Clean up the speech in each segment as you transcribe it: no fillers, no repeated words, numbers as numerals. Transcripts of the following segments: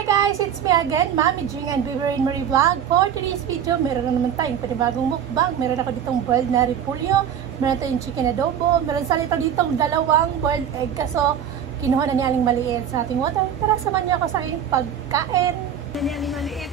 Hi guys! It's me again, Mami Jing and Viverine Marie Vlog. For today's video, meron na naman tayong panibagong mukbang. Meron ako ditong boiled na repolyo, meron tayong chicken adobo, meron salita ditong dalawang boiled egg. Kaso, kinuha na ni Aling Maliit sa ating water. Tara, samahan niyo ako sa aking pagkain. Ni Aling Maliit,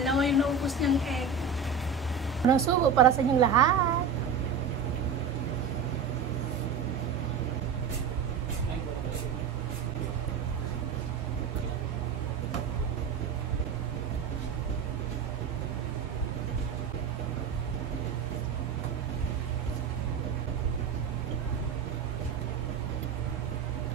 dalawa yung naubos niyang egg. Unang sugo para sa inyong lahat.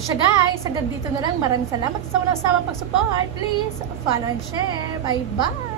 So guys, hanggang dito na lang. Maraming salamat sa walang sawang pag-support. Please follow and share. Bye bye!